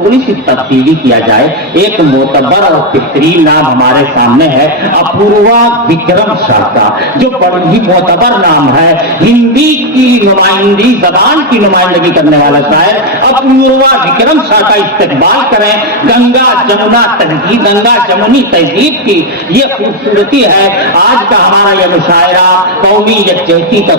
थोड़ी सी तब्दीली किया जाए। एक मोतबर और बेहतरीन नाम हमारे सामने है अपूर्वा विक्रम शाह का, जो बड़ी ही मोतबर नाम है। हिंदी की नुमाइंदी जबान की नुमाइंदगी करने वाला शायर अपूर्वा विक्रम शाह का इस्तेमाल करें। गंगा जमुना तहजीब, गंगा जमुनी तहजीब की ये खूबसूरती है। आज का हमारा यह मुशायरा कौमी यकजहती का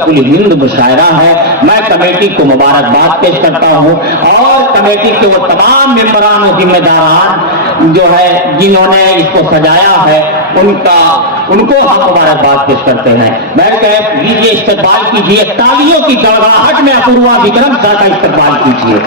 कुल हिंद मुशायरा है। मैं कमेटी को मुबारकबाद पेश करता हूँ और कमेटी के वो तमाम मेंबरान और जिम्मेदारान जो है जिन्होंने इसको सजाया है उनको हम मुबारकबाद पेश करते हैं। बैठ कर लीजिए, इस्तेमाल कीजिए, तालियों की गड़गड़ाहट में अपूर्वा विक्रम शाह का इस्तेमाल कीजिए।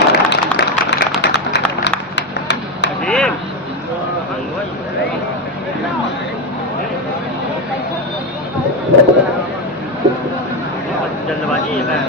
जल्दबाजी है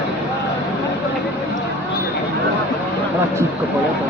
बड़ा चीप को बोला था।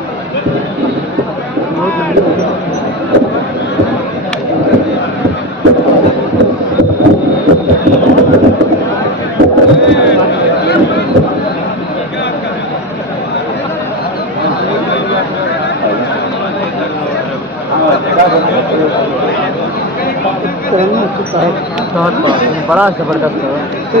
बड़ा जबरदस्त है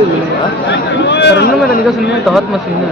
तरन्नुम में तनिका सुनने में तहत मशीन है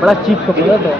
बड़ा चीप को बोला था।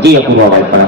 जी अपूर्वा भाई पर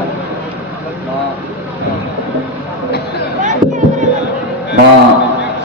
माँ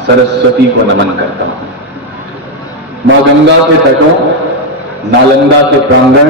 सरस्वती को नमन करता हूं। माँ गंगा के तटों, नालंदा के प्रांगण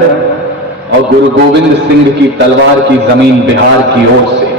और गुरु गोविंद सिंह की तलवार की जमीन बिहार की ओर से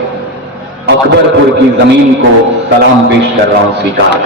अकबरपुर की जमीन को सलाम पेश कर रहा हूं, स्वीकार।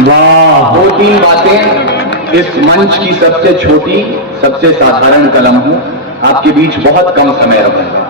वाह, दो तीन बातें। इस मंच की सबसे छोटी, सबसे साधारण कलम हूं, आपके बीच बहुत कम समय रहूंगा।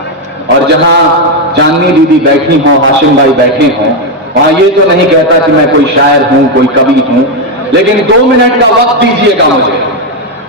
और जहां चांदनी दीदी बैठी हों, हाशिम भाई बैठे हों, वहां ये तो नहीं कहता कि मैं कोई शायर हूं, कोई कवि हूं, लेकिन 2 मिनट का वक्त दीजिएगा मुझे।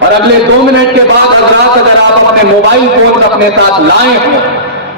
और अगले 2 मिनट के बाद हजरात अगर आप अपने मोबाइल फोन अपने साथ लाए हो,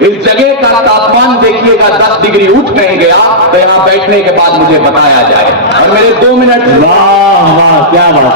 इस जगह का तापमान देखिएगा 10 डिग्री उठ नहीं गया तो यहां बैठने के बाद मुझे बताया जाए। और मेरे 2 मिनट, वाह वाह क्या बात।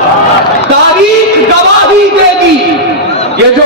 तारीख गवाही देगी। ये जो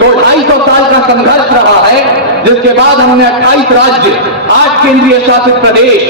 200-250 साल का संघर्ष रहा है, जिसके बाद हमने 28 राज्य, 8 केंद्रीय शासित प्रदेश,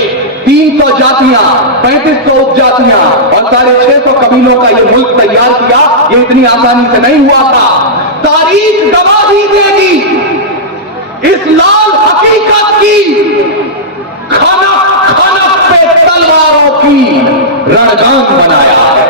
300 जातियां, 3500 उपजातियां और 650 कबीलों का ये मुल्क तैयार किया, ये इतनी आसानी से नहीं हुआ था। तारीख गवाही देगी इस लाल हकीकत की, खनक खनक पे तलवारों की रणगान बनाया है।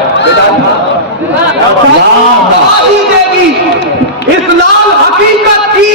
गवाही देगी इस लाल हकीकत की,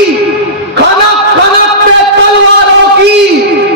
खनक खनक पे तलवारों की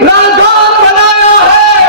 रणगान बनाया है।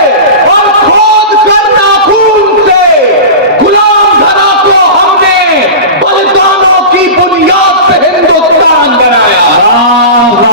और खोद कर नाखून से गुलाम धरा को हमने बलिदानों की बुनियाद पे हिंदुस्तान बनाया।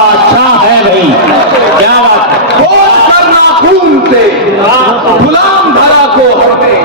अच्छा है भाई, क्या बात। खोद कर नाखून से गुलाम धरा को हमने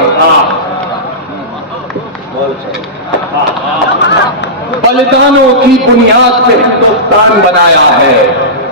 बलिदानों की बुनियाद पे हिंदुस्तान बनाया है।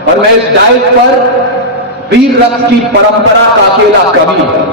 और मैं इस डाइट पर वीर रस की परंपरा का अकेला कवि हूं।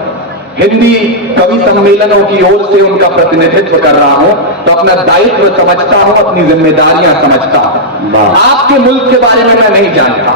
हिंदी कवि सम्मेलनों की ओर से उनका प्रतिनिधित्व कर रहा हूं, तो अपना दायित्व समझता हूं, अपनी जिम्मेदारियां समझता हूं। आपके मुल्क के बारे में मैं नहीं जानता,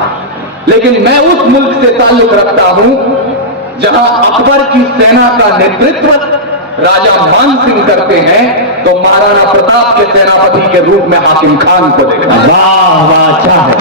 लेकिन मैं उस मुल्क से ताल्लुक रखता हूं जहां अकबर की सेना का नेतृत्व राजा मान सिंह करते हैं, तो महाराणा प्रताप के सेनापति के रूप में हाकिम खान को देखा। वाह वाह, अच्छा है,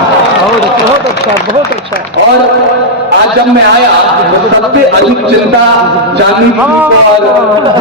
बहुत अच्छा, बहुत अच्छा। और आज जब मैं आया तो सबसे अधिक चिंता चांदनी को और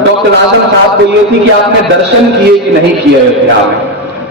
डॉक्टर आजम साहब को ये थी कि आपने दर्शन किए कि नहीं किए अयोध्या में।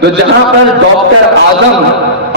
तो जहां पर डॉक्टर आजम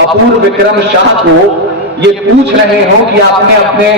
अपूर्व विक्रम शाह को ये पूछ रहे हो कि आपने अपने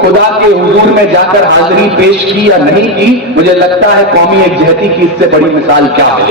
खुदा के हुजूर में जाकर हाजिरी पेश की या नहीं की, मुझे लगता है कौमी एकजहती की इससे बड़ी मिसाल क्या है।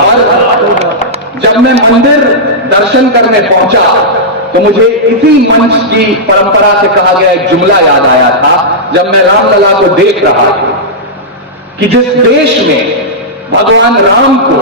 और जब मैं मंदिर दर्शन करने पहुंचा तो मुझे इसी मंच की परंपरा से कहा गया एक जुमला याद आया था। जब मैं रामलला को देख रहा था कि जिस देश में भगवान राम को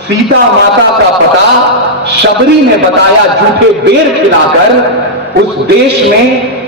सीता माता का पता शबरी ने बताया झूठे बेर खिलाकर, उस देश में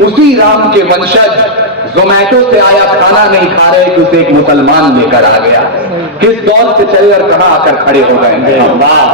उसी राम के वंशज जोमैटो से आया खाना नहीं खा रहे कि उसे एक मुसलमान लेकर आ गया, किस दौर से चले और कहां आकर खड़े हो गए।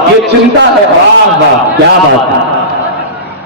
ये चिंता है। वाह वाह, क्या बात है।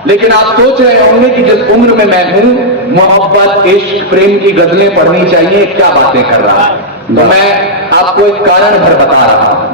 लेकिन आप सोच रहे होंगे कि जिस उम्र में मैं हूं, मोहब्बत, इश्क, प्रेम की गजलें पढ़नी चाहिए, क्या बातें कर रहा है। तो मैं आपको एक कारण भर बता रहा हूं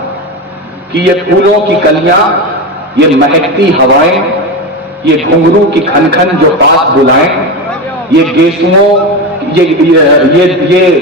कि ये फूलों की कलियां, ये महकती हवाएं, ये घुंघरू की खनखन जो पास बुलाएं, ये गेसुओं, ये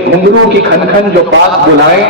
घुंघरू की खनखन जो पास बुलाएं,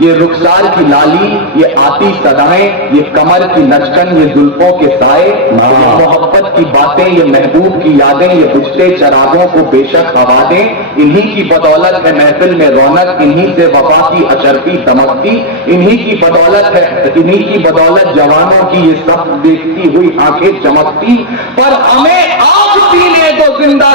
ये रुखसार की लाली, ये आती सदाएं, ये कमर की लचकन, ये जुल्फों के साए, ये मोहब्बत की बातें, ये महबूब की यादें, ये बुझते चरागों को बेशक हवा दें। इन्हीं की बदौलत है महफिल में रौनक, इन्हीं से वफा की अचरती दमकती, इन्हीं की बदौलत है, इन्हीं की बदौलत जवानों की ये सब देखती हुई आंखें चमकती। पर हमें आग पीने दो जिंदा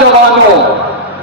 जवानों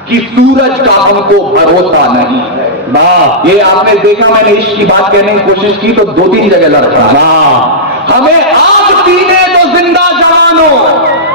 कि सूरज का हमको भरोसा नहीं है। वाह, ये आपने देखा, मैंने इश्क की बात कहने की कोशिश की तो 2-3 जगह लड़का। वाह, हमें आग पीने दो जिंदा जवानों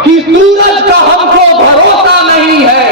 कि सूरज का हमको भरोसा नहीं है।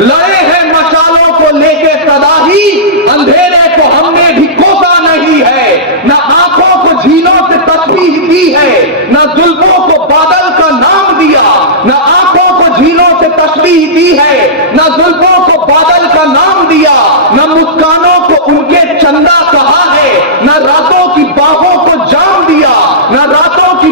लड़े हैं मशालों को लेके सदा ही, अंधेरे को हमने भी कोसा नहीं है। न आंखों को झीलों से तस्बीह दी है, न जुल्फों को बादल का नाम दिया। न आंखों को झीलों से तस्बीह दी है, न जुल्फों को बादल का नाम दिया। न मुस्कानों को उनके चंदा कहा है, न रातों की बाहों को जाम दिया, न रातों की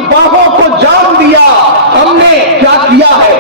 बाहों को जाम दिया। हमने क्या किया है,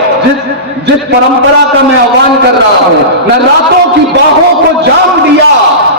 जिस परंपरा का मैं आह्वान कर रहा हूं, न रातों की बाहों को जाम दिया,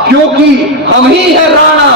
क्योंकि हम ही है राणा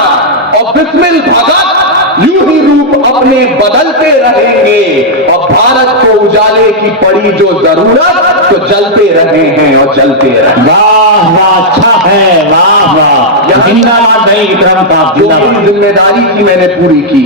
और बिस्मिल भगत, यूं ही रूप अपने बदलते रहेंगे। और भारत को उजाले की पड़ी जो जरूरत, तो जलते रहे हैं और जलते रहे। वाह वाह, अच्छा है, वाह वाह, जिंदाबाद भाई विक्रम साहब, जो जिंदाबाद। मेरी जिम्मेदारी थी मैंने पूरी की।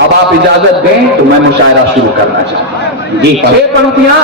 अब आप इजाजत दें तो मैं मुशायरा शुरू करना चाहता हूं। जी, 6 पंक्तियां,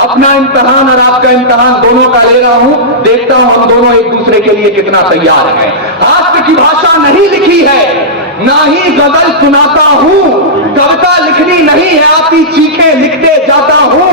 अपना इम्तहान और आपका इम्तहान दोनों का ले रहा हूं। देखता हूं हम दोनों एक दूसरे के लिए कितना तैयार हैं। हास्य की भाषा नहीं लिखी है, ना ही गजल सुनाता हूं, कविता लिखनी नहीं है, आती चीखें लिखते जाता हूं।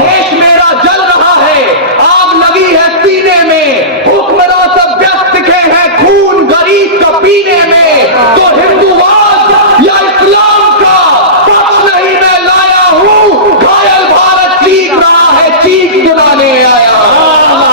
देश मेरा जल रहा है, आग लगी है सीने में, हुक्मरान सब व्यस्त दिखे हैं खून गरीब का पीने में। तो हिंदूवाद या इस्लाम का पक्ष नहीं मैं लाया हूं, घायल भारत चीख रहा है, चीख सुनाने आया।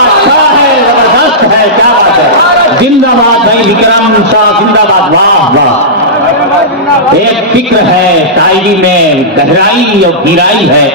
अच्छा है, जबरदस्त है, क्या बात है, जिंदाबाद भाई विक्रम साहब, जिंदाबाद। वाह वाह, एक फिक्र है शायरी में, गहराई और गहराई है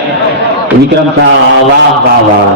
विक्रम साहब। वाह वाह वाह,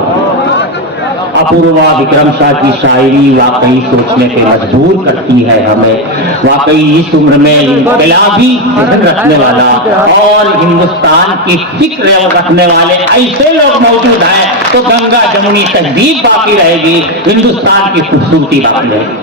अपूर्वा विक्रम शाह की शायरी वाकई सोचने पे मजबूर करती है हमें। वाकई इस उम्र में इनकलाबी जहन रखने वाला और हिंदुस्तान की फिक्र रखने वाले ऐसे लोग मौजूद हैं तो गंगा जमुनी तहजीब बाकी रहेगी, हिंदुस्तान की खूबसूरती बाकी रहेगी।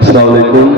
अस्सलाम वालेकुम।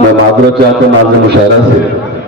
मैं माजरत चाहता हूँ नाज़िम मुशायरा से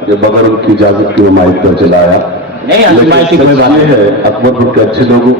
कि बगैर उनकी इजाजत की वो माइक पर चलाया। नहीं, लेकिन की कोई बात सच ये है अकबरपुर के अच्छे लोगों,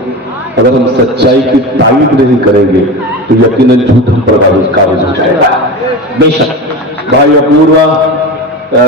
अगर हम सच्चाई की तारीफ नहीं करेंगे तो यकीनन झूठ हम पर काबिज हो जाएगा। बेशक भाई अपूर्वा,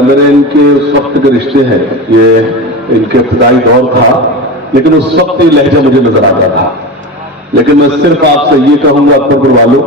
मेरे इनके उस वक्त के रिश्ते हैं, ये इनके इब्तदाई दौर था, लेकिन उस वक्त ये लहजा मुझे नजर आता था। लेकिन मैं सिर्फ आपसे ये कहूंगा अकबरपुर वालों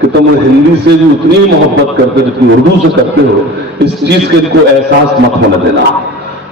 कि तुम हिंदी से भी उतनी ही मोहब्बत करते हो जितनी उर्दू से करते हो। इस चीज के इनको एहसास मत होने देना।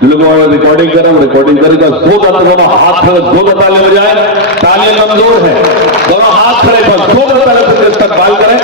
जो लोग रिकॉर्डिंग कर रहे हैं, रिकॉर्डिंग करेगा, दोनों हाथ खड़े, 2 ताले बजाए, तालियां कमजोर है, दोनों हाथ खड़े बस 2 ताले से इस्तेमाल करें।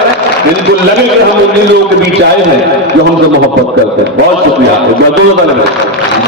इनको लगे कि हम उन्हीं लोगों के बीच आए हैं जो हमसे मोहब्बत करते हैं। बहुत शुक्रिया, 2 ताले में।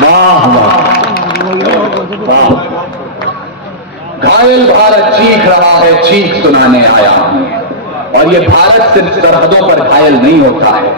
वाह वाह, घायल भारत चीख रहा है, चीख सुनाने आया हूं। और ये भारत सिर्फ सरहदों पर घायल नहीं होता है।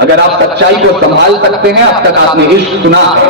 अगर आप सच्चाई को संभाल सकते हैं, अब तक आपने इश्क सुना है,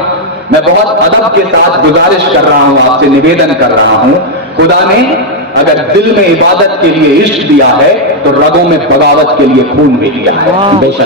मैं बहुत अदब के साथ गुजारिश कर रहा हूं, आपसे निवेदन कर रहा हूं, खुदा ने अगर दिल में इबादत के लिए इश्क दिया है तो रगों में बगावत के लिए खून भी दिया है।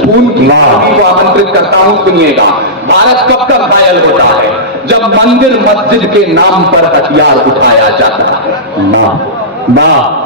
खून की आदमी को आमंत्रित करता हूं, सुनिएगा। भारत कब तक घायल होता है? जब मंदिर मस्जिद के नाम पर हथियार उठाया जाता है।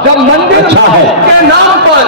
जब मंदिर अच्छा है। के नाम पर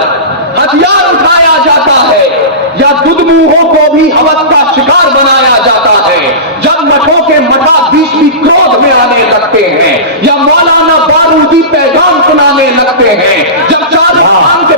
हथियार उठाया जाता है, या दुधमुहों को भी हवस का शिकार बनाया जाता है, जब मठों के मठा बीच क्रोध में आने लगते हैं, या मौलाना बारूदी पैगाम सुनाने लगते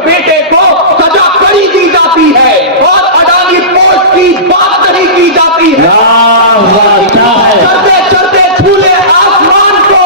बेटे को सजा कड़ी दी जाती है और अडानी पोर्ट की बात नहीं की जाती है। चढ़ते चढ़ते छूले आसमान को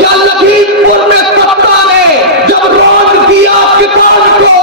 या लखीमपुर में सत्ता ने जब रौन किया किसान को,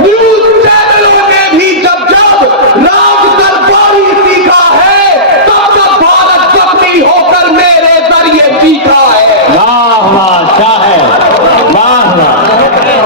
न्यूज चैनलों ने भी जब जब राज दरबारी सीखा है, तब तब भारत जख्मी होकर मेरे जरिए चीखा है।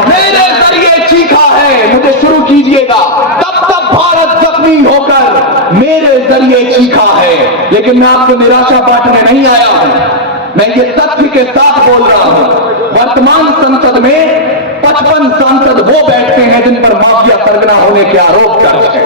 मेरे जरिए चीखा है, मुझे शुरू कीजिएगा। तब तब भारत जख्मी होकर मेरे जरिए चीखा है। लेकिन मैं आपको निराशा बांटने नहीं आया हूं, मैं ये तथ्य के साथ बोल रहा हूं। वर्तमान संसद में 55 सांसद वो बैठते हैं जिन पर माफिया सरगना होने के आरोप दर्ज है।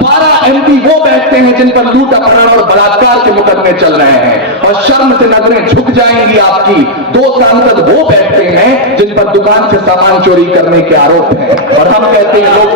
12 एमपी वो बैठते हैं जिन पर लूट अपहरण और बलात्कार के मुकदमे चल रहे हैं और शर्म से नजरें झुक जाएंगी आपकी। 2 सांसद वो बैठते हैं जिन पर दुकान से सामान चोरी करने के आरोप हैं और हम कहते हैं लोग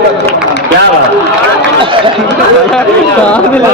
क्या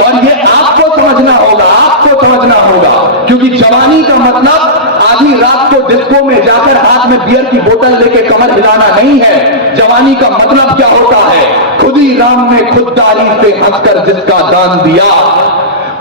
और ये आपको समझना होगा, आपको समझना होगा, क्योंकि जवानी का मतलब आधी रात को डिस्को में जाकर हाथ में बियर की बोतल लेके कमर हिलाना नहीं है। जवानी का मतलब क्या होता है? खुदी राम ने खुददारी से हंसकर जिसका दान दिया,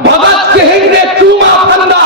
भगत सिंह ने चूमा फंदा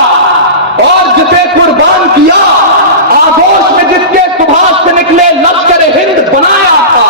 और जिसे कुर्बान किया, आगोश में जिसके सुभाष से निकले लश्कर हिंद बनाया था,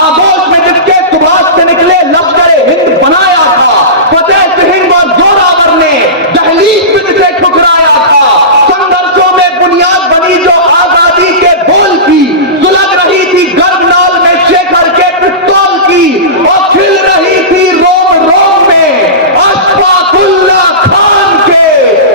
आगोश में जिसके सुभाष से निकले लश्कर हिंद बनाया था, फतेह सिंह और जोरावर ने दहलीज पे जिसे ठुकराया था, संघर्षों में बुनियाद बनी जो आजादी के बोल की, सुलग रही थी गर्भनाल में शेखर के पिस्तौल की और खिल रही थी रोम रोम में अशफाकुल्ला खान के,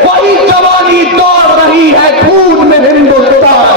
वही जवानी दौड़ रही है खून में हिंदुस्तान।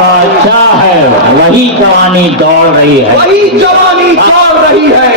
अच्छा है, वही जवानी दौड़ रही है, वही जवानी दौड़ रही है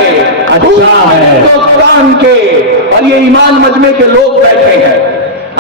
अच्छा है हिंदुस्तान के। और ये ईमान मजमे के लोग बैठे हैं।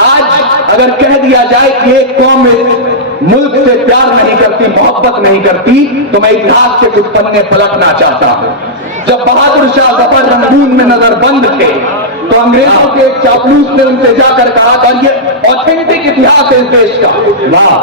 आज अगर कह दिया जाए कि एक कौम इस मुल्क से प्यार नहीं करती, मोहब्बत नहीं करती, तो मैं इतिहास के कुछ पन्ने पलटना चाहता हूं। जब बहादुर शाह जफर रंगून में नजरबंद थे तो अंग्रेजों के एक चापलूस ने उनसे जाकर कहा था, ये ऑथेंटिक इतिहास है इस देश का,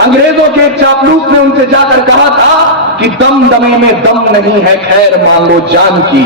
अंग्रेजों के एक चापलूस ने उनसे जाकर कहा था कि दम दमे में दम नहीं है खैर मांगो जान की,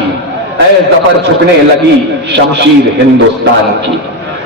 ऐ जफर झुकने लगी शमशीर हिंदुस्तान की।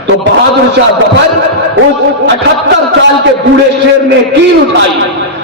तो बहादुर शाह जफर उस 78 साल के बूढ़े शेर ने कील उठाई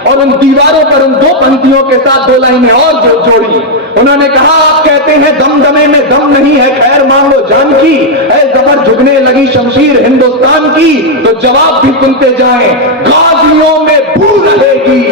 और उन दीवारों पर उन 2 पंक्तियों के साथ 2 लाइनें और जोड़ी। उन्होंने कहा, आप कहते हैं दमदमे में दम नहीं है खैर मांगो जान की, ऐ जफर झुकने लगी शमशीर हिंदुस्तान की। तो जवाब भी सुनते जाएं, गाजियों में भू रहेगी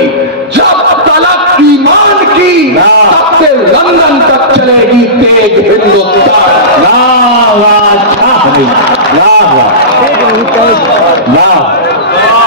जब तलक ईमान की, तब से लंदन तक चलेगी तेज हिंदुस्तान।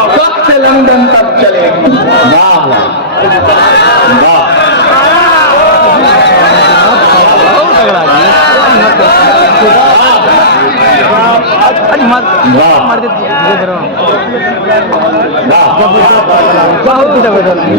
तब से लंदन तक चलेगी। मार देती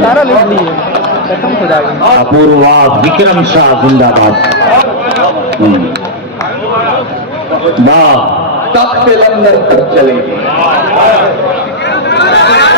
सारा लिख लिए खत्म हो जाएगा। अपूर्वा विक्रम शाह जिंदाबाद। तब से लंदन तक चलेगी।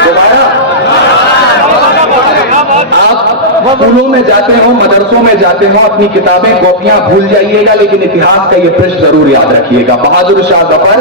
दोबारा आप स्कूलों में जाते हो, मदरसों में जाते हो, अपनी किताबें कॉपियां भूल जाइएगा, लेकिन इतिहास का ये पृष्ठ जरूर याद रखिएगा। बहादुर शाह जफर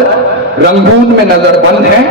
रंगून में नजरबंद हैं,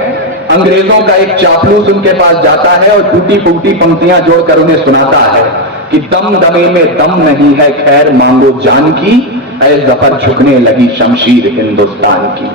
अंग्रेजों का एक चापलूस उनके पास जाता है और टूटी फूटी पंक्तियां जोड़कर उन्हें सुनाता है कि दम दमे में दम नहीं है खैर मांगो जान की, ऐ जफर झुकने लगी शमशीर हिंदुस्तान की।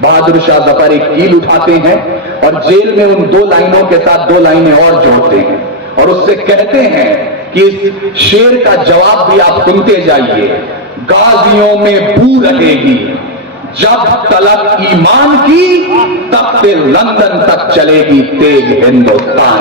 बहादुर शाह जफर एक कील उठाते हैं और जेल में उन 2 लाइनों के साथ 2 लाइनें और जोड़ते हैं और उससे कहते हैं कि इस शेर का जवाब भी आप सुनते जाइए, गाजियों में बू रहेगी जब तलक ईमान की, तब से लंदन तक चलेगी तेज हिंदुस्तान।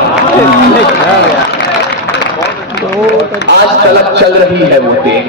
आज तलक चल रही है वो तेज।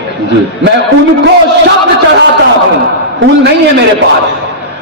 मैं उनको शब्द चढ़ाता हूं, फूल नहीं है मेरे पास,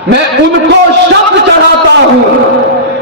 मैं उनको शब्द चढ़ाता हूं,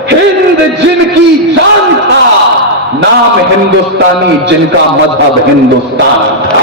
हिंद जिनकी जान था, नाम हिंदुस्तानी जिनका मजहब हिंदुस्तान था।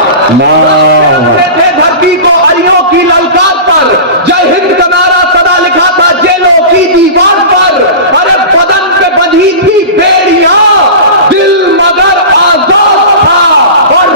थे धरती को अरियों की ललकार पर, जय हिंद का नारा सदा लिखा था जेलों की दीवार पर। अरे बदन पे बंधी थी बेड़ियां, दिल मगर आजाद था और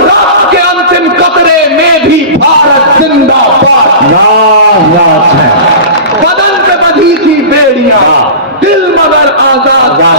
था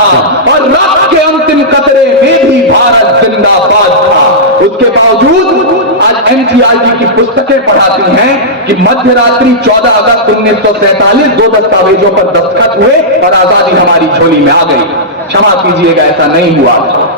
और रक्त के अंतिम कतरे में भी भारत जिंदाबाद था। उसके बावजूद आज एनसीईआरटी की पुस्तकें पढ़ाती हैं कि मध्य रात्रि 14 अगस्त 1947 दो दस्तावेजों पर दस्तखत हुए और आजादी हमारी झोली में आ गई। क्षमा कीजिएगा, ऐसा नहीं हुआ था।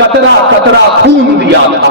कतरा कतरा खून दिया था,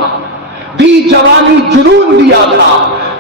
दी जवानी जुनून दिया था,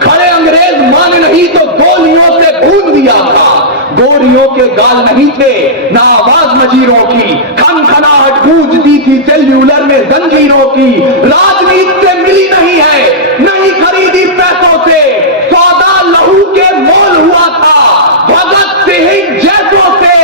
खड़े अंग्रेज मान नहीं तो गोलियों से खून दिया था। गोरियों के गाल नहीं थे ना आवाज मजीरों की, खनखनाहट गूंजती थी सेल्यूलर में जंजीरों की। राजनीति से मिली नहीं है, नहीं खरीदी पैसों से, सौदा लहू के मोल हुआ था। भगत सिंह जैसों से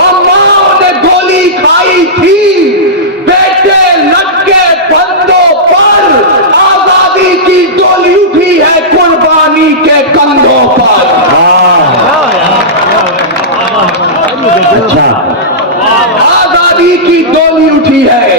अम्माओं ने गोली खाई थी, बेटे लटके फंदों पर, आजादी की डोली उठी है कुर्बानी के कंधों पर। अच्छा, आजादी की डोली उठी है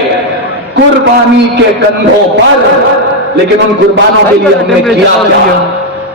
कुर्बानी के कंधों पर। लेकिन उन कुर्बानों के लिए हमने किया क्या?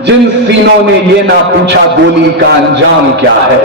जिन सीनों ने ये ना पूछा गोली का अंजाम क्या है,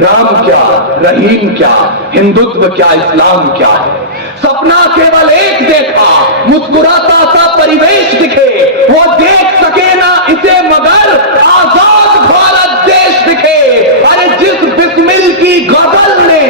राम क्या, रहीम क्या, हिंदुत्व क्या, इस्लाम क्या है। सपना केवल एक देखा, मुस्कुराता सा परिवेश दिखे, वो देख सके ना इसे मगर आजाद भारत देश दिखे। अरे जिस बिस्मिल की गजल ने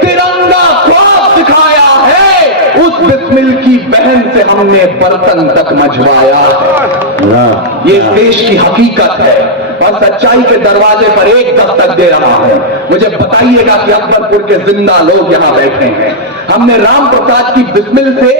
तिरंगा ख्वाब दिखाया है, उस बिस्मिल की बहन से हमने बर्तन तक मझवाया है। ये देश की हकीकत है और सच्चाई के दरवाजे पर एक दस्तक दे रहा हूं। मुझे बताइएगा कि अकबरपुर के जिंदा लोग यहां बैठे हैं। हमने राम प्रसाद की बिस्मिल से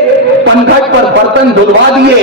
पनघट पर बर्तन धुलवा दिए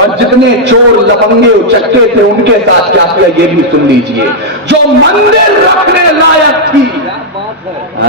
और जितने चोर लफंगे उचक्के थे उनके साथ क्या किया ये भी सुन लीजिए। जो मंदिर रखने लायक थी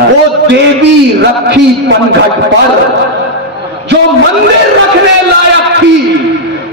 वो देवी रखी पनघट पर, जो मंदिर रखने लायक थी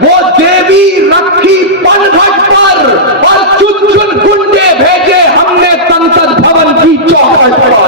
वो देवी रखी पनघट पर, और चुन चुन गुंडे भेजे हमने संसद भवन की चौखट पर।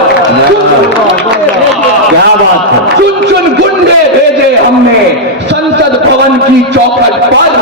क्या बात है। चुन चुन गुंडे भेजे हमने संसद भवन की चौखट पर।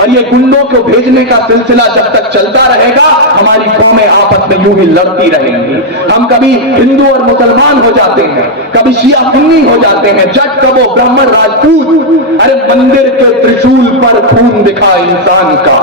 और ये गुंडों को भेजने का सिलसिला जब तक चलता रहेगा हमारी कौमें आपस में यूं ही लड़ती रहेंगी। हम कभी हिंदू और मुसलमान हो जाते हैं, कभी शिया सुन्नी हो जाते हैं, जट कबो ब्राह्मण राजपूत। अरे मंदिर के त्रिशूल पर खून दिखा इंसान का,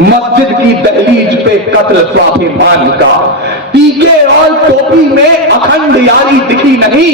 मस्जिद की दहलीज पे कत्ल स्वाभिमान का, टीके और टोपी में अखंड यारी दिखी नहीं,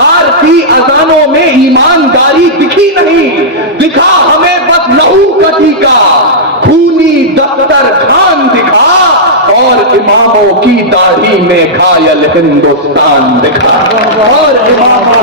आरती अजानों में ईमानदारी दिखी नहीं, दिखा हमें बस लहू कटी का खूनी दफ्तर खान दिखा, और इमामों की दाढ़ी में घायल हिंदुस्तान दिखा, और इमामों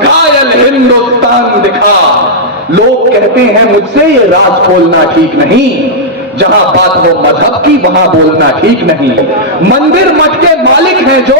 घायल हिंदुस्तान दिखा। लोग कहते हैं मुझसे ये राज खोलना ठीक नहीं, जहां बात हो मजहब की वहां बोलना ठीक नहीं। मंदिर मठ के मालिक हैं जो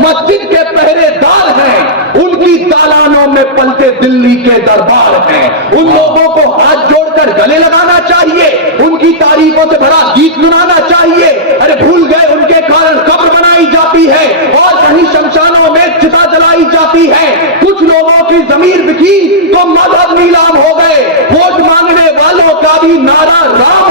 मस्जिद के पहरेदार हैं, उनकी दालानों में पलते दिल्ली के दरबार हैं। उन लोगों को हाथ जोड़कर गले लगाना चाहिए, उनकी तारीफों से भरा गीत सुनाना चाहिए। अरे भूल गए उनके कारण कब्र बनाई जाती है और कहीं शमशानों में चिता जलाई जाती है। कुछ लोगों की जमीर बिकी तो मजहब नीलाम हो गए, वोट मांगने वालों का भी नारा राम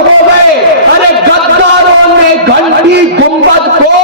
हो गए। अरे गद्दारों ने घंटी गुंबद को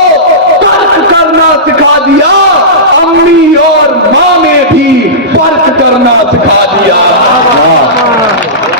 तर्क करना सिखा दिया, अम्मी और माँ में भी फर्क करना सिखा दिया।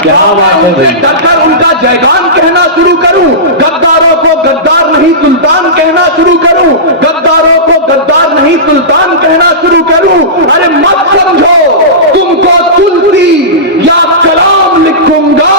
क्या बात है भाई। डरकर उनका जयगान कहना शुरू करूं, गद्दारों को गद्दार नहीं सुल्तान कहना शुरू करूं, गद्दारों को गद्दार नहीं सुल्तान कहना शुरू करूं। अरे मत समझो तुमको तुलसी या कलाम लिखूंगा,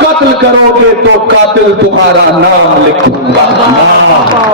कत्ल करोगे तो कातिल तुम्हारा नाम लिखूंगा।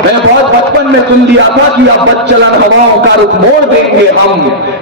मैं बहुत बचपन में सुन लिया था कि अब बदचलन हवाओं का रुख मोड़ देंगे हम,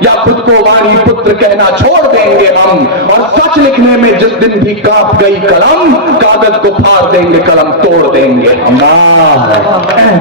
या खुद को वाणी पुत्र कहना छोड़ देंगे हम, और सच लिखने में जिस दिन भी कांप गई कलम, कागज को फाड़ देंगे, कलम तोड़ देंगे।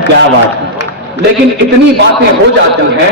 क्या बात है। लेकिन इतनी बातें हो जाती हैं,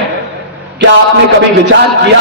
क्या आपने कभी विचार किया?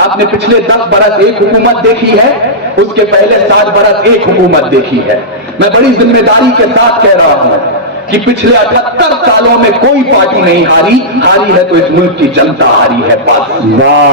आपने पिछले 10 बरस एक हुकूमत देखी है, उसके पहले 7 बरस एक हुकूमत देखी है। मैं बड़ी जिम्मेदारी के साथ कह रहा हूं कि पिछले 78 सालों में कोई पार्टी नहीं हारी, हारी है तो इस मुल्क की जनता हारी है बस।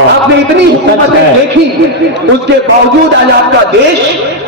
आपने इतनी हुकूमतें देखी, उसके बावजूद आज आपका देश,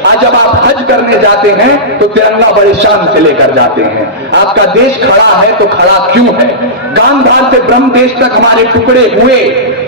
आज जब आप हज करने जाते हैं तो तिरंगा बड़े शान से लेकर जाते हैं। आपका देश खड़ा है तो खड़ा क्यों है? गांधार से ब्रह्मदेश तक हमारे टुकड़े हुए,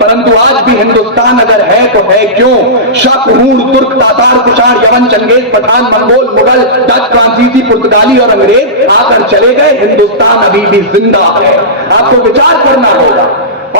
परंतु आज भी हिंदुस्तान अगर है तो है क्यों? शक, हूण, तुर्क, तातार, कुषाण, यवन, चंगेज, पठान, मंगोल, मुगल, डच, फ्रांसीसी, पुर्तगाली और अंग्रेज आकर चले गए, हिंदुस्तान अभी भी जिंदा है। आपको विचार करना होगा,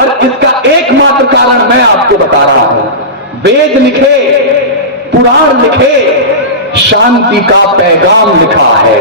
और इसका एकमात्र कारण मैं आपको बता रहा हूं। वेद लिखे, पुराण लिखे, शांति का पैगाम लिखा है।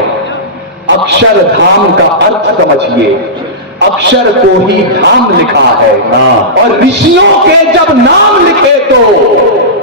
अक्षरधाम का अर्थ समझिए, अक्षर को ही धाम लिखा है। और ऋषियों के जब नाम लिखे तो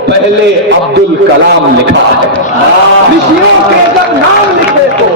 पहले अब्दुल कलाम लिखा है। ऋषियों के जब नाम लिखे तो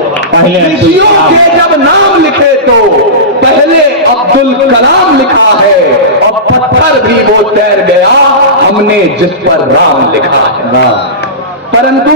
ऋषियों के जब नाम लिखे तो पहले अब्दुल कलाम लिखा है, और पत्थर भी वो तैर गया हमने जिस पर राम लिखा है। परंतु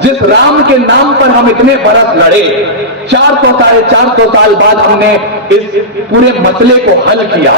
जिस राम के नाम पर हम इतने बरस लड़े, 400 साढ़े 400 साल बाद हमने इस पूरे मसले को हल किया,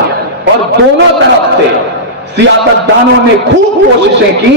और दोनों तरफ से सियासतदानों ने खूब कोशिशें की,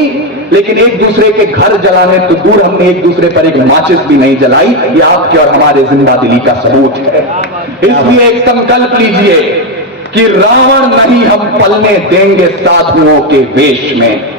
लेकिन एक दूसरे के घर जलाने तो दूर, हमने एक दूसरे पर एक माचिस भी नहीं जलाई। ये आपके और हमारे जिंदा दिली का सबूत है। इसलिए एक संकल्प लीजिए कि रावण नहीं हम पलने देंगे साधुओं के वेश में।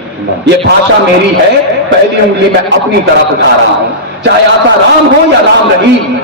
ये भाषा मेरी है, पहली उंगली मैं अपनी तरफ उठा रहा हूं, चाहे आशा राम हो या राम रहीम।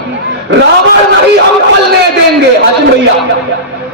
रावण नहीं हम पलने देंगे, हाशिम भैया,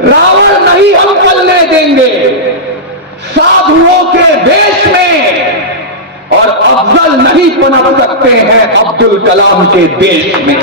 रावण नहीं हम पलने देंगे साधुओं के वेश में, और अफजल नहीं पनप सकते हैं अब्दुल कलाम के देश में।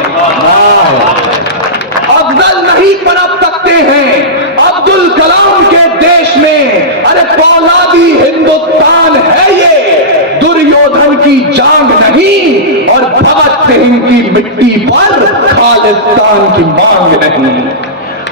अफजल नहीं पनप सकते हैं अब्दुल कलाम के देश में। अरे फौलादी हिंदुस्तान है ये, दुर्योधन की जांग नहीं, और भगत सिंह की मिट्टी पर खालिस्तान की मांग नहीं।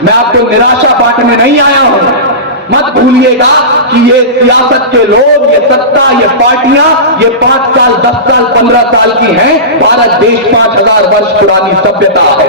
मैं आपको निराशा बांटने नहीं आया हूं। मत भूलिएगा कि ये सियासत के लोग, ये सत्ता, ये पार्टियां, ये 5 साल 10 साल 15 साल की हैं। भारत देश 5000 वर्ष पुरानी सभ्यता है।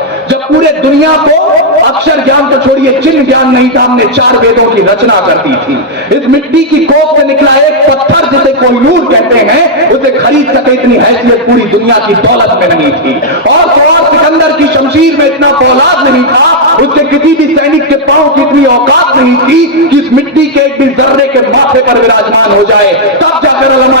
जब पूरे दुनिया को अक्षर ज्ञान तो छोड़िए, चिन्ह ज्ञान नहीं था, हमने 4 वेदों की रचना कर दी थी। इस मिट्टी की कोख से निकला एक पत्थर जिसे कोहिनूर कहते हैं, उसे खरीद सके इतनी हैसियत पूरी दुनिया की दौलत में नहीं थी। और सिकंदर की शमशीर में इतना फौलाद नहीं था, उसके किसी भी सैनिक के पांव की इतनी औकात नहीं थी कि इस मिट्टी के एक भी जर्रे के माथे पर विराजमान हो जाए। तब जाकर अल्लामा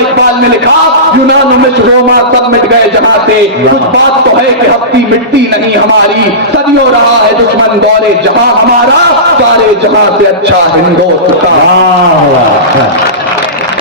इकबाल ने लिखा, यूनान मिस्र रोमा सब मिट गए जहां से, कुछ बात तो है कि हफ्ती मिट्टी नहीं हमारी, सदियों रहा है दुश्मन दौरे जहां हमारा, सारे जहां से अच्छा हिंदुस्तान।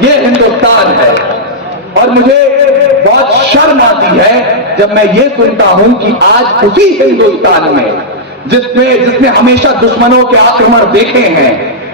ये हिंदुस्तान है। और मुझे बहुत शर्म आती है जब मैं ये सुनता हूं कि आज उसी हिंदुस्तान में जिसने हमेशा दुश्मनों के आक्रमण देखे हैं,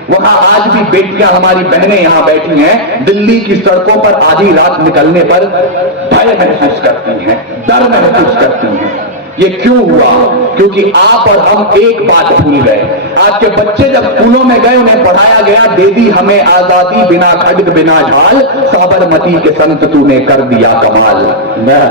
वहां आज भी बेटियां, हमारी बहनें यहां बैठी हैं, दिल्ली की सड़कों पर आधी रात निकलने पर भय महसूस करती हैं, डर महसूस करती हैं। ये क्यों हुआ? क्योंकि आप और हम एक बात भूल गए। आज के बच्चे जब स्कूलों में गए, उन्हें पढ़ाया गया, दे दी हमें आजादी बिना खड्ग बिना ढाल, साबरमती के संत तूने कर दिया कमाल।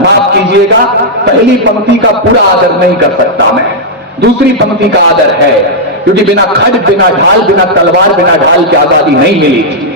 माफ कीजिएगा, पहली पंक्ति का पूरा आदर नहीं कर सकता मैं, दूसरी पंक्ति का आदर है, क्योंकि बिना खड्ग बिना ढाल, बिना तलवार बिना ढाल की आजादी नहीं मिली थी,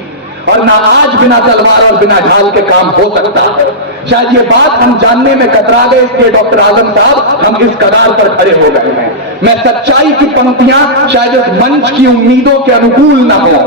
और ना आज बिना तलवार और बिना ढाल के काम हो सकता है। शायद ये बात हम जानने में कतरा गए, इसलिए डॉक्टर आजम साहब हम इस कगार पर खड़े हो गए हैं। मैं सच्चाई की पंक्तियां शायद इस मंच की उम्मीदों के अनुकूल न हो,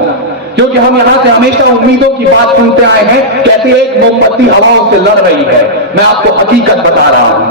क्योंकि हम यहां से हमेशा उम्मीदों की बात सुनते आए हैं, कैसे एक मोमबत्ती हवाओं से लड़ रही है। मैं आपको हकीकत बता रहा हूं,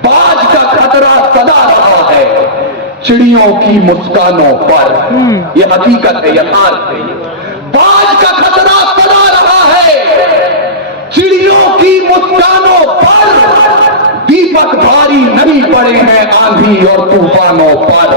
बाज का खतरा सदा रहा है चिड़ियों की मुस्कानों पर। यह हकीकत है, यथार्थ है। बाज का खतरा सदा रहा है चिड़ियों की मुस्कानों पर। दीपक भारी नहीं पड़े हैं आंधी और तूफानों पर।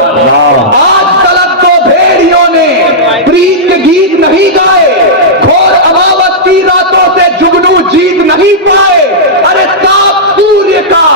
आज तलक तो भेड़ियों ने प्रीत के गीत नहीं गाए, घोर अमावस की रातों से जुगनू जीत नहीं पाए। अरे ताप सूर्य का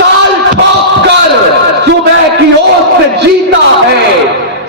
ताल ठोक कर सुबह की ओर से जीता है,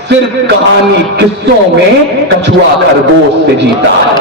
सिर्फ कहानी किस्सों में कछुआ खरगोश से जीता है।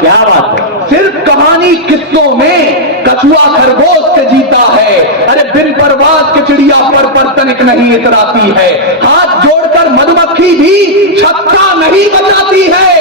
क्या बात है, सिर्फ कहानी किस्सों में कछुआ खरगोश से जीता है। अरे बिन परवाज के चिड़िया पर तनिक नहीं इतराती है, हाथ जोड़कर मधुमक्खी भी छक्का नहीं बजाती है।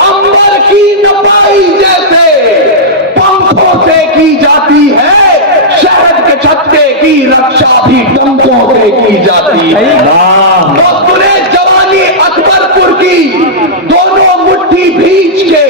अंबर की नपाई जैसे पंखों से की जाती है, शहद के छत्ते की रक्षा भी डंकों से की जाती है। रही है। वाह। तो सुने जवानी अकबरपुर की, दोनों मुट्ठी भींच के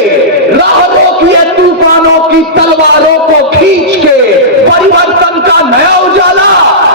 राह रोकिए तूफानों की तलवारों को खींच के, परिवर्तन का नया उजाला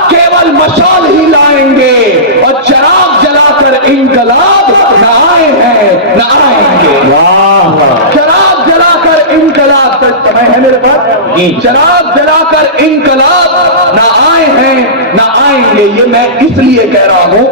केवल मशाल ही लाएंगे और चिराग जलाकर इनकलाब न आए हैं न आएंगे। वाह। चिराग जलाकर इनकलाब, समय है मेरे पास, जी। चिराग जलाकर इनकलाब ना आए हैं ना आएंगे। ये मैं इसलिए कह रहा हूं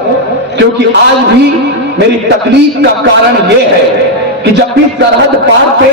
क्योंकि आज भी मेरी तकलीफ का कारण यह है कि जब भी सरहद पार पे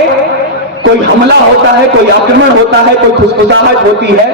कोई हमला होता है, कोई आक्रमण होता है, कोई खुशखुशाहट होती है,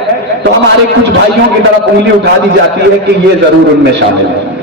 तो हमारे कुछ भाइयों की तरफ उंगली उठा दी जाती है कि ये जरूर उनमें शामिल है।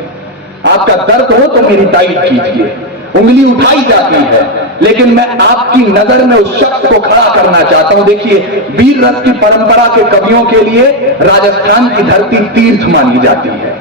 आपका दर्द हो तो मेरी तारीफ कीजिए, उंगली उठाई जाती है, लेकिन मैं आपकी नजर में उस शख्स को खड़ा करना चाहता हूं। देखिए, वीर रस की परंपरा के कवियों के लिए राजस्थान की धरती तीर्थ मानी जाती है।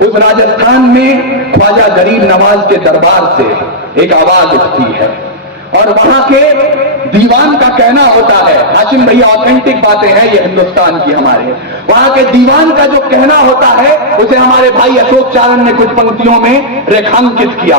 उस राजस्थान में ख्वाजा गरीब नवाज के दरबार से एक आवाज उठती है और वहां के दीवान का कहना होता है, हाशिम भैया ऑथेंटिक बातें हैं ये हिंदुस्तान की हमारे, वहां के दीवान का जो कहना होता है उसे हमारे भाई अशोक चारण ने कुछ पंक्तियों में रेखांकित किया।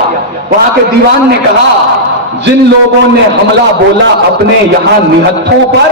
वहां के दीवान ने कहा, जिन लोगों ने हमला बोला अपने यहां निहत्थों पर,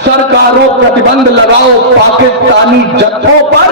सरकारों प्रतिबंध लगाओ पाकिस्तानी जत्थों पर,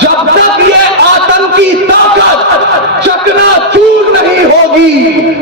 जब तक ये आतंकी ताकत चकनाचूर नहीं होगी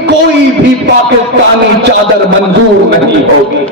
कोई भी पाकिस्तानी चादर मंजूर नहीं होगी।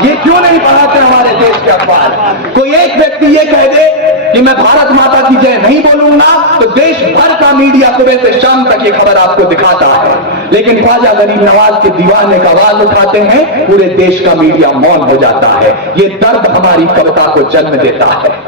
ये क्यों नहीं पढ़ाते हमारे देश के अखबार? कोई एक व्यक्ति ये कह दे कि मैं भारत माता की जय नहीं बोलूंगा तो देश भर का मीडिया सुबह से शाम तक ये खबर आपको दिखाता है, लेकिन ख्वाजा गरीब नवाज के दीवान एक आवाज उठाते हैं, पूरे देश का मीडिया मौन हो जाता है। ये दर्द हमारी कविता को जन्म देता है।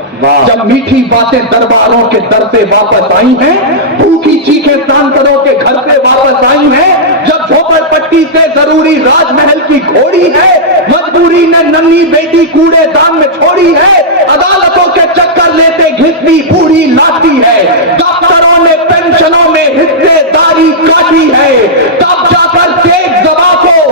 जब मीठी बातें दरबारों के दर से वापस आई हैं, भूखी चीखें सांसदों के घर से वापस आई हैं, जब झोपड़पट्टी से जरूरी राजमहल की घोड़ी है, मजबूरी ने नन्ही बेटी कूड़ेदान में छोड़ी है, अदालतों के चक्कर लेते घिसती बूढ़ी लाठी है, डॉक्टरों ने पेंशनों में हिस्सेदारी काटी है, तब जाकर तेज जबा को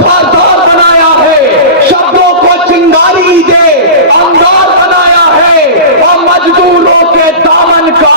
धारदार बनाया है, शब्दों को चिंगारी दे अंगार बनाया है, और मजदूरों के दामन का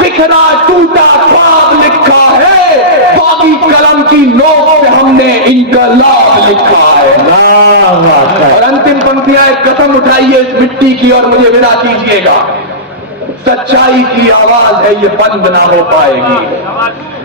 बिखरा टूटा ख्वाब लिखा है, बागी कलम की नोक से हमने इनकलाब लिखा है। और अंतिम पंक्तियां, एक कसम उठाइए इस मिट्टी की और मुझे विदा कीजिएगा। सच्चाई की आवाज है ये बंद ना हो पाएगी,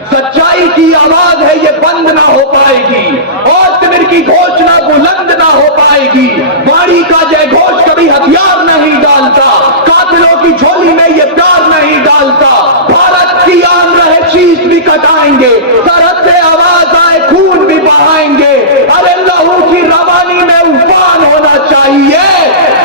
सच्चाई की आवाज है ये बंद ना हो पाएगी, और तिमिर की घोषणा बुलंद ना हो पाएगी। वाणी का जय घोष कभी हथियार नहीं डालता, कातिलों की झोली में ये प्यार नहीं डालता। भारत की आन रहे शीश भी कटाएंगे, सरहद से आवाज आए खून भी बहाएंगे। अरे लहू की रवानी में उफान होना चाहिए,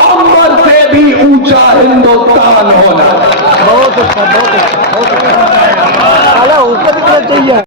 अंबर से भी ऊंचा हिंदुस्तान होना। बहुत अच्छा, बहुत अच्छा, बहुत अच्छा। ऊपर चाहिए।